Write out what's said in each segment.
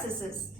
processes.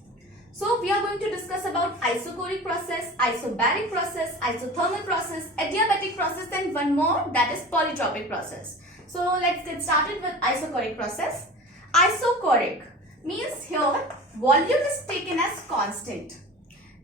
So we are going to discuss about isochoric process, isobaric process, isothermal process, adiabatic process, and one more, that is polytropic process. So let's get started with isochoric process. Isochoric means here volume is taken as constant.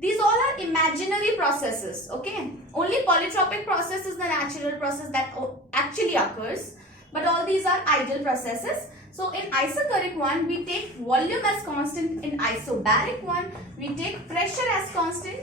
These all are imaginary processes, okay? Only polytropic process is the natural process that actually occurs, but all these are ideal processes. So in isochoric one, we take volume as constant. In isobaric one, we take pressure as constant.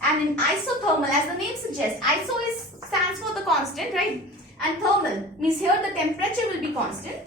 And in isothermal, as the name suggests, iso stands for the constant, right? And thermal means here the temperature will be constant.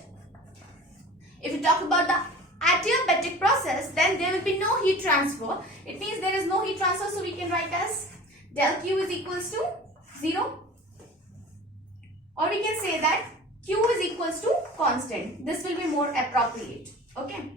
If you talk about the adiabatic process, then there will be no heat transfer. It means there is no heat transfer, so we can write as del Q is equals to 0. Or we can say that Q is equals to constant. This will be more appropriate. Okay.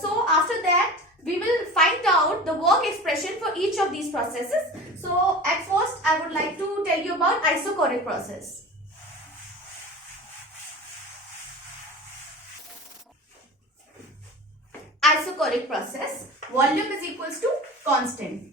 So after that, we will find out the work expression for each of these processes. So at first, I would like to tell you about isochoric process. Isochoric process, volume is equals to constant.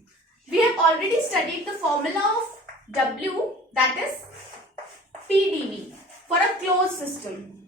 We have already studied the formula of W, that is PdV, for a closed system.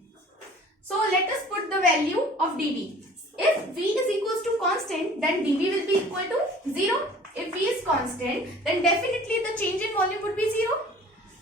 So let us put the value of dV. If V is equals to constant, then dV will be equal to 0. If V is constant, then definitely the change in volume would be 0.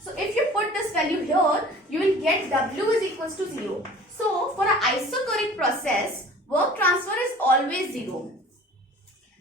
So if you put this value here, you will get W is equals to 0. So for an isochoric process, work transfer is always 0.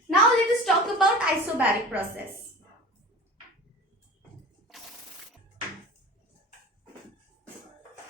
Now let us talk about isobaric process.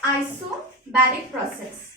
Isobaric process.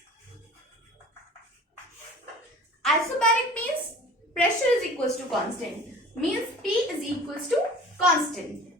Isobaric means pressure is equals to constant. Means P is equals to constant.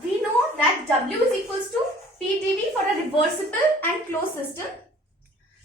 We know that W is equals to PdV for a reversible and closed system.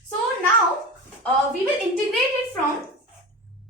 So now we will integrate it from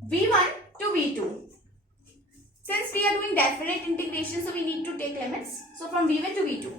V1 to V2. Since we are doing definite integration, so we need to take limits. So from V1 to V2.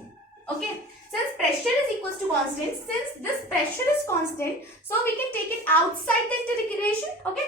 Okay. Since pressure is equals to constant, since this pressure is constant, so we can take it outside the integration. Okay.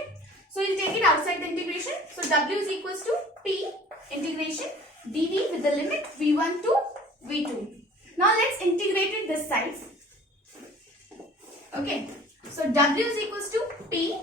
So we'll take it outside the integration. So W is equals to P integration dV with the limit V1 to V2. Now let's integrate it this side. Okay. So W is equals to P.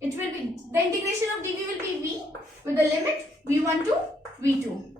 It will be, the integration of dV will be V with the limit V1 to V2.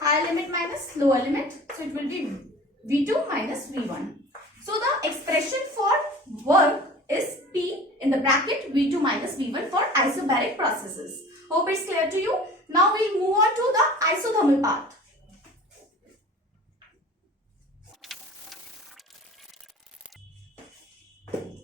Higher limit minus lower limit. So it will be V2 minus V1. So the expression for work is P in the bracket V2 minus V1 for isobaric processes. Hope it's clear to you. Now we move on to the isothermal part.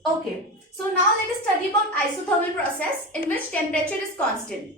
Okay, so now let us study about isothermal process in which temperature is constant.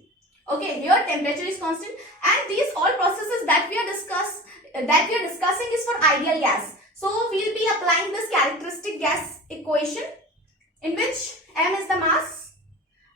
Okay, here temperature is constant, and these all processes that we are discussing is for ideal gas. So we will be applying this characteristic gas equation in which M is the mass,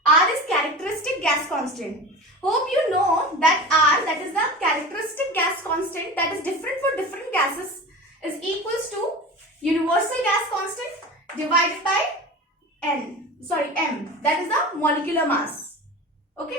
R is characteristic gas constant. Hope you know that R, that is the characteristic gas constant, that is different for different gases, is equals to universal gas constant divided by M, that is the molecular mass. Okay.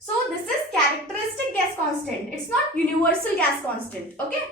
So this is characteristic gas constant. It's not universal gas constant. Okay.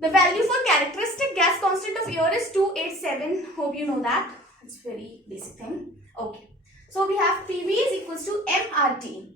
The value for characteristic gas constant of air is 287. Hope you know that. It's very basic thing. Okay. So we have PV is equals to mRT.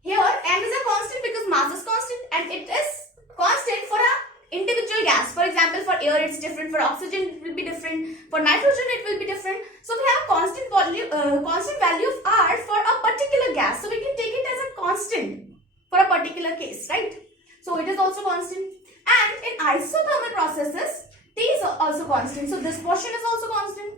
Here M is a constant because mass is constant, and it is constant for a individual gas. For example, for air it's different, for oxygen it will be different, for nitrogen it will be different. So we have constant value of R for a particular gas. So we can take it as a constant for a particular case, right? So it is also constant. And in isothermal processes, T is also constant. So this portion is also constant.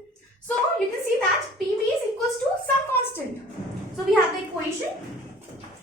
So you can see that PV is equals to some constant. So we have the equation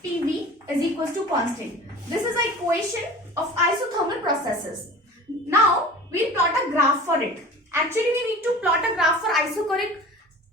PV is equals to constant. This is the equation of isothermal processes. Now we'll plot a graph for it. Actually, we need to plot a graph for isochoric,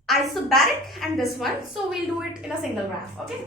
isobaric, and this one. So we'll do it in a single graph. Okay.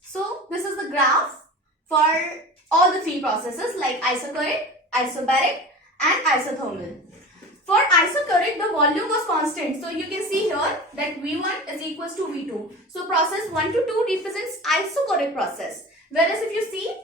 So this is the graph for all the three processes like isochoric, isobaric and isothermal. For isochoric, the volume was constant. So you can see here that V1 is equals to V2. So process 1 to 2 represents isochoric process. Whereas if you see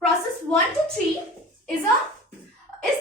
process 1 to 3 is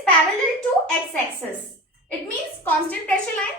parallel to x-axis. It means constant pressure line.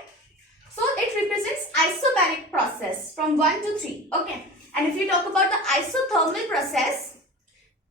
So it represents isobaric process from 1 to 3. Okay. And if you talk about the isothermal process,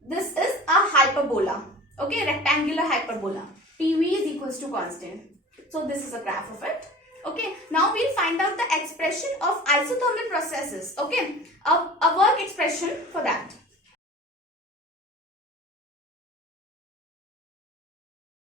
this is a hyperbola. Okay, rectangular hyperbola. PV is equals to constant. So this is a graph of it. Okay, now we'll find out the expression of isothermal processes. Okay, a work expression for that.